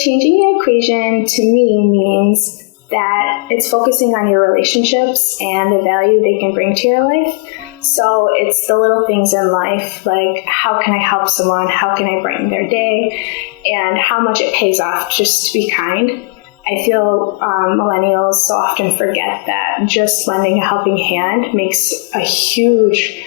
Changing the equation to me means that it's focusing on your relationships and the value they can bring to your life. So it's the little things in life, like how can I help someone, how can I brighten their day, and how much it pays off just to be kind. I feel millennials so often forget that just lending a helping hand makes a huge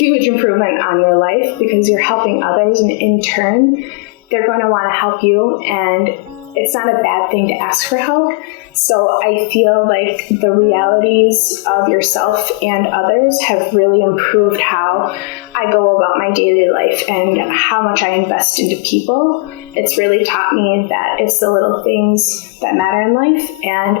improvement on your life, because you're helping others, and in turn, they're going to want to help you, and it's not a bad thing to ask for help. So I feel like the realities of yourself and others have really improved how I go about my daily life and how much I invest into people. It's really taught me that it's the little things that matter in life, and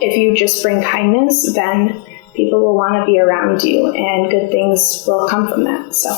if you just bring kindness, then people will want to be around you, and good things will come from that. So,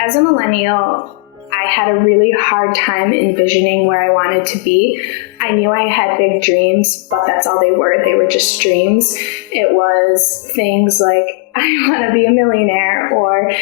as a millennial, I had a really hard time envisioning where I wanted to be. I knew I had big dreams, but that's all they were. They were just dreams. It was things like, I want to be a millionaire, or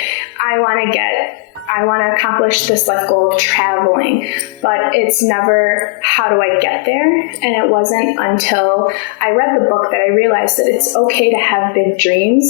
I want to accomplish this life goal of traveling, but it's never, how do I get there? And it wasn't until I read the book that I realized that it's okay to have big dreams.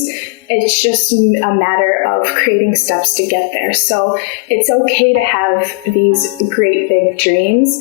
It's just a matter of creating steps to get there. So it's okay to have these great big dreams,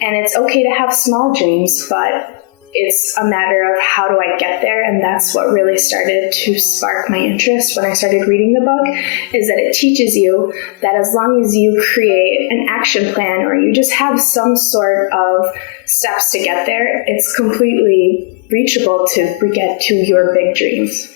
and it's okay to have small dreams, but it's a matter of how do I get there, and that's what really started to spark my interest when I started reading the book, is that it teaches you that as long as you create an action plan, or you just have some sort of steps to get there, it's completely reachable to get to your big dreams.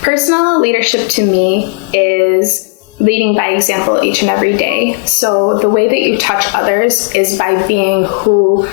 Personal leadership to me is leading by example each and every day. So the way that you touch others is by being who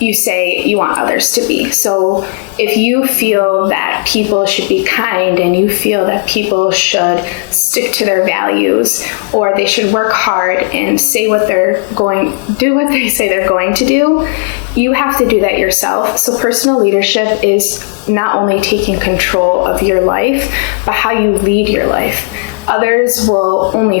you say you want others to be. So if you feel that people should be kind, and you feel that people should stick to their values, or they should work hard and do what they say they're going to do, you have to do that yourself. So personal leadership is not only taking control of your life, but how you lead your life. Others will only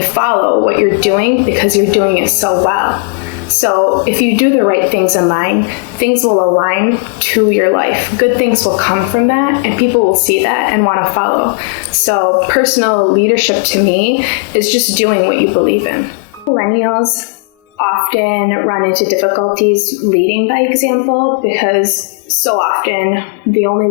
follow what you're doing because you're doing it so well. So if you do the right things in line, things will align to your life. Good things will come from that, and people will see that and want to follow. So personal leadership to me is just doing what you believe in. Millennials often run into difficulties leading by example, because so often the only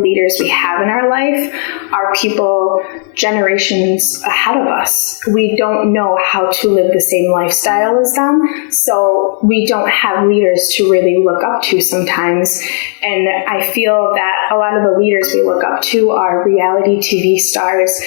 leaders we have in our life are people generations ahead of us. We don't know how to live the same lifestyle as them, so we don't have leaders to really look up to sometimes. And I feel that a lot of the leaders we look up to are reality TV stars,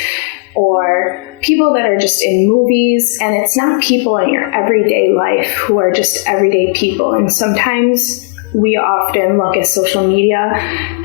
or people that are just in movies, and it's not people in your everyday life who are just everyday people. And sometimes we often look at social media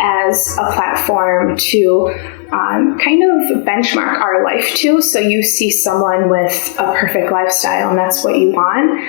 as a platform to kind of benchmark our life to. So you see someone with a perfect lifestyle, and that's what you want.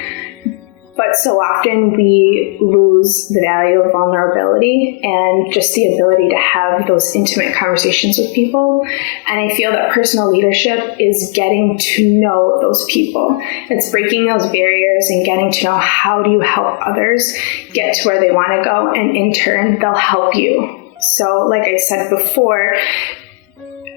But so often we lose the value of vulnerability and just the ability to have those intimate conversations with people. And I feel that personal leadership is getting to know those people. It's breaking those barriers and getting to know how do you help others get to where they want to go, and in turn, they'll help you. So like I said before,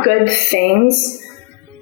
good things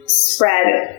spread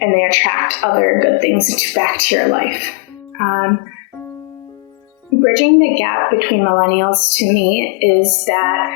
and they attract other good things back to your life. Bridging the gap between millennials to me is that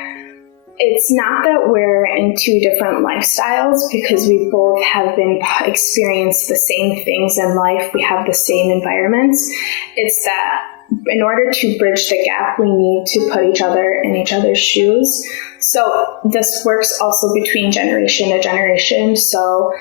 it's not that we're in two different lifestyles, because we both have experienced the same things in life. We have the same environments. It's that in order to bridge the gap, we need to put each other in each other's shoes. So this works also between generation to generation. So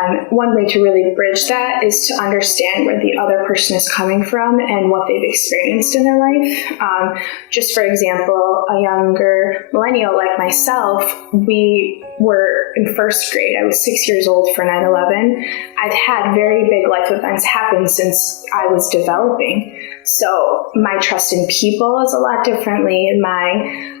one way to really bridge that is to understand where the other person is coming from and what they've experienced in their life. Just for example, a younger millennial like myself, we were in first grade. I was 6 years old for 9/11. I've had very big life events happen since I was developing. So my trust in people is a lot differently. My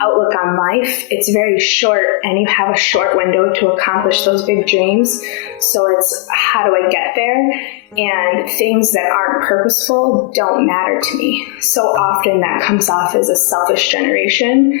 outlook on life, it's very short and you have a short window to accomplish those big dreams. So it's, how do I get there? And things that aren't purposeful don't matter to me. So often that comes off as a selfish generation.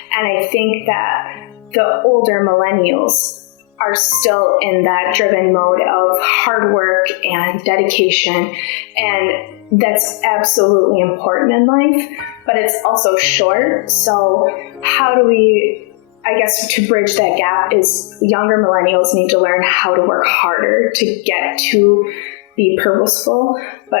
And I think that the older millennials are still in that driven mode of hard work and dedication, and that's absolutely important in life, but it's also short. So how do we, I guess, to bridge that gap is younger millennials need to learn how to work harder to get to be purposeful, but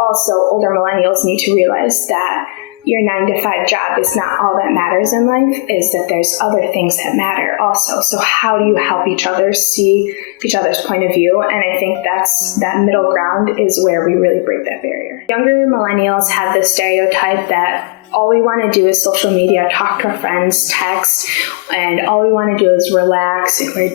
also older millennials need to realize that your 9-to-5 job is not all that matters in life, is that there's other things that matter also. So how do you help each other see each other's point of view? And I think that middle ground is where we really break that barrier. Younger millennials have this stereotype that all we want to do is social media, talk to our friends, text, and all we want to do is relax and wear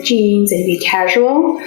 jeans and be casual.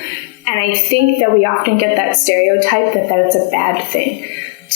And I think that we often get that stereotype that it's a bad thing.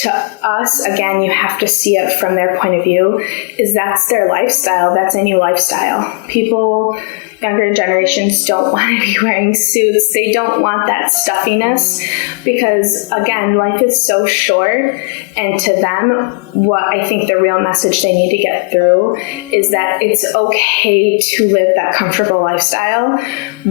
To us, again, you have to see it from their point of view, is that's their lifestyle, that's a new lifestyle. People, younger generations don't want to be wearing suits, they don't want that stuffiness, because again, life is so short, and to them, what I think the real message they need to get through is that it's okay to live that comfortable lifestyle,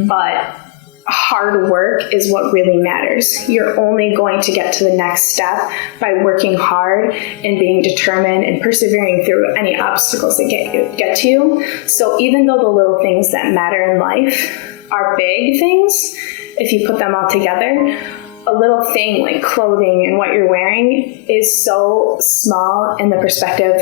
but hard work is what really matters. You're only going to get to the next step by working hard and being determined and persevering through any obstacles that get to you. So even though the little things that matter in life are big things, if you put them all together, a little thing like clothing and what you're wearing is so small in the perspective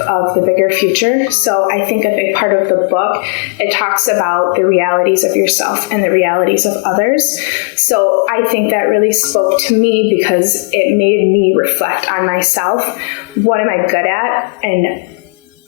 of the bigger future. So I think a big part of the book, it talks about the realities of yourself and the realities of others. So I think that really spoke to me because it made me reflect on myself. What am I good at? And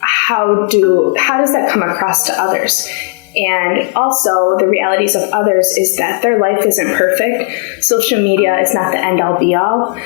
how does that come across to others? And also the realities of others is that their life isn't perfect. Social media is not the end-all be-all.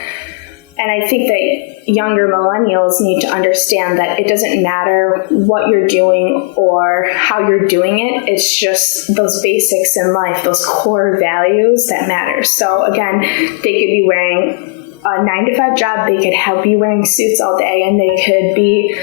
And I think that younger millennials need to understand that it doesn't matter what you're doing or how you're doing it. It's just those basics in life, those core values that matter. So again, they could be wearing a 9-to-5 job. They could be wearing suits all day, and they could be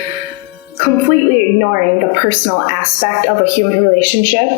completely ignoring the personal aspect of a human relationship.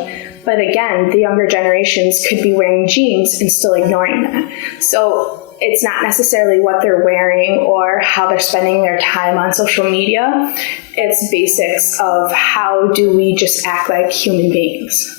But again, the younger generations could be wearing jeans and still ignoring that. So it's not necessarily what they're wearing or how they're spending their time on social media. It's basics of how do we just act like human beings.